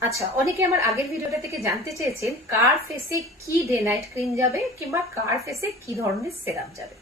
আচ্ছা, অনেকে আমার আগের ভিডিওটা থেকে জানতে চেয়েছেন কার ফেসে কি ডে নাইট ক্রিম যাবে কিংবা কার ফেসে কি ধরনের সেরাম যাবে।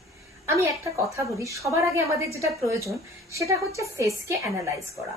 আমি একটা কথা বলি, সবার আগে আমাদের যেটা প্রয়োজন সেটা হচ্ছে ফেসকে অ্যানালাইজ করা।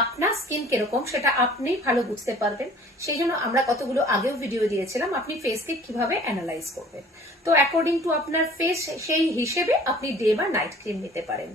আপনার স্কিন কিরকম সেটা আপনি ভালো বুঝতে পারবেন। সেই জন্য আমরা কতগুলো আগেও ভিডিও দিয়েছিলাম আপনি ফেসকে কিভাবে অ্যানালাইজ করবেন। তো অ্যাকর্ডিং টু আপনার ফেস, সেই হিসেবে আপনি ডে বা নাইট ক্রিম নিতে পারেন।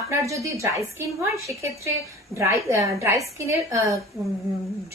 আপনার যদি ড্রাই স্কিন হয় সেক্ষেত্রে ড্রাই স্কিনের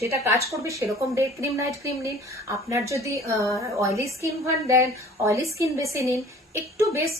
যেটা কাজ করবে সেরকম ডে ক্রিম নাইট ক্রিম নিন। আপনার যদি অয়েলি স্কিন হন দেন অয়েলি স্কিন বেছে নিন। একটু বেশ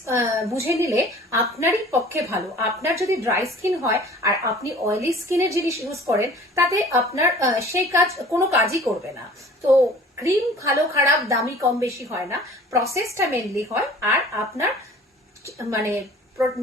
বুঝে নিলে আপনারই পক্ষে ভালো। আপনার যদি ড্রাই স্কিন হয় আর আপনি অয়েলি স্কিনের জিনিস ইউজ করেন, তাতে আপনার সেই কাজ কোনো কাজই করবে না। তো ক্রিম ভালো খারাপ দামি কম বেশি হয় না, প্রসেসটা মেনলি হয়। আর আপনার মানে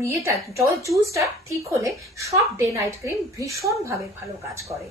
ইয়েটা চুজটা ঠিক হলে সব ডে নাইট ক্রিম ভীষণ ভাবে ভালো কাজ করে।